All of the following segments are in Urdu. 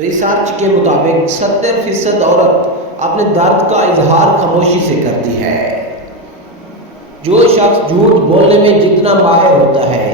ریسرچ کے مطابق 70% عورت اپنے درد کا اظہار خاموشی سے کرتی ہے۔ جو شخص جھوٹ بولنے میں جتنا ماہر ہوتا ہے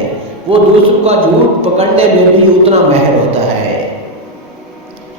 وہ دوسروں کا جھوٹ پکڑنے میں بھی اتنا ماہر ہوتا ہے۔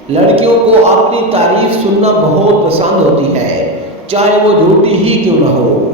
لڑکیوں کو اپنی تعریف سننا بہت پسند ہوتی ہے، چاہے وہ جھوٹی ہی کیوں نہ ہو۔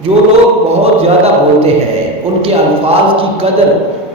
جو لوگ بہت زیادہ بولتے ہیں ان کے الفاظ کی قدر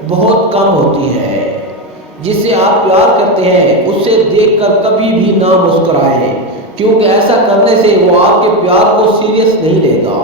بہت کم ہوتی ہے۔ جس سے آپ پیار کرتے ہیں اس سے دیکھ کر کبھی بھی نہ مسکرائیں، کیونکہ ایسا کرنے سے وہ آپ کے پیار کو سیریس نہیں لے گا۔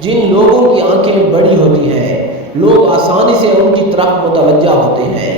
جن لوگوں کی آنکھیں بڑی ہوتی ہیں لوگ آسانی سے ان کی طرف متوجہ ہوتے ہیں۔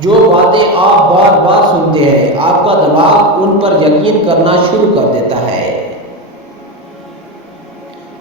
جو باتیں آپ بار بار سنتے ہیں آپ کا دماغ ان پر یقین کرنا شروع کر دیتا ہے۔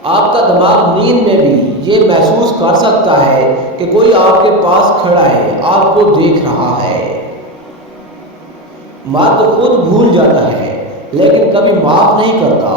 آپ کا دماغ نیند میں بھی یہ محسوس کر سکتا ہے کہ کوئی آپ کے پاس کھڑا ہے، آپ کو دیکھ رہا ہے۔ مرد خود بھول جاتا ہے لیکن کبھی معاف نہیں کرتا،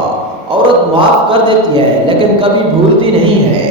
عورت معاف کر دیتی ہے لیکن کبھی بھولتی نہیں ہے۔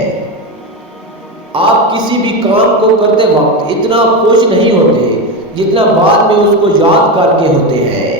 آپ کسی بھی کام کو کرتے وقت اتنا خوش نہیں ہوتے جتنا بعد میں اس کو یاد کر کے ہوتے ہیں۔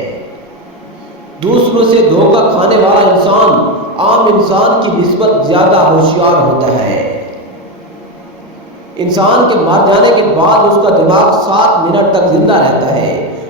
دوسروں سے دھوکہ کھانے والا انسان عام انسان کی نسبت زیادہ ہوشیار ہوتا ہے۔ انسان کے مر جانے کے بعد اس کا دماغ 7 منٹ تک زندہ رہتا ہے۔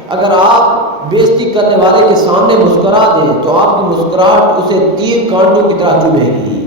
اگر آپ بےعزتی کرنے والے کے سامنے مسکرا دیں تو آپ کی مسکراہٹ اسے تیر کانٹوں کی طرح چبھے گی۔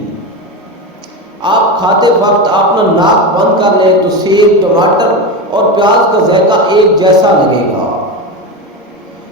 آپ کھاتے وقت اپنا ناک بند کر لیں تو سیب، ٹماٹر اور پیاز کا ذائقہ ایک جیسا لگے گا۔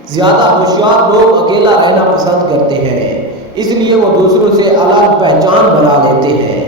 زیادہ ہوشیار لوگ اکیلا رہنا پسند کرتے ہیں، اس لیے وہ دوسروں سے الگ پہچان بنا لیتے ہیں۔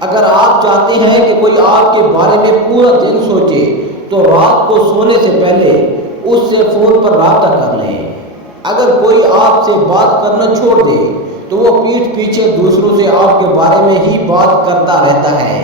اگر آپ چاہتے ہیں کہ کوئی آپ کے بارے میں پورا دن سوچے تو رات کو سونے سے پہلے اس سے فون پر رابطہ کر لیں۔ اگر کوئی آپ سے بات کرنا چھوڑ دے تو وہ پیٹھ پیچھے دوسروں سے آپ کے بارے میں ہی بات کرتا رہتا ہے۔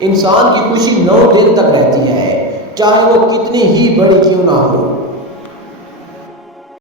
انسان کی خوشی 9 دن تک رہتی ہے، چاہے وہ کتنی ہی بڑی کیوں نہ ہو۔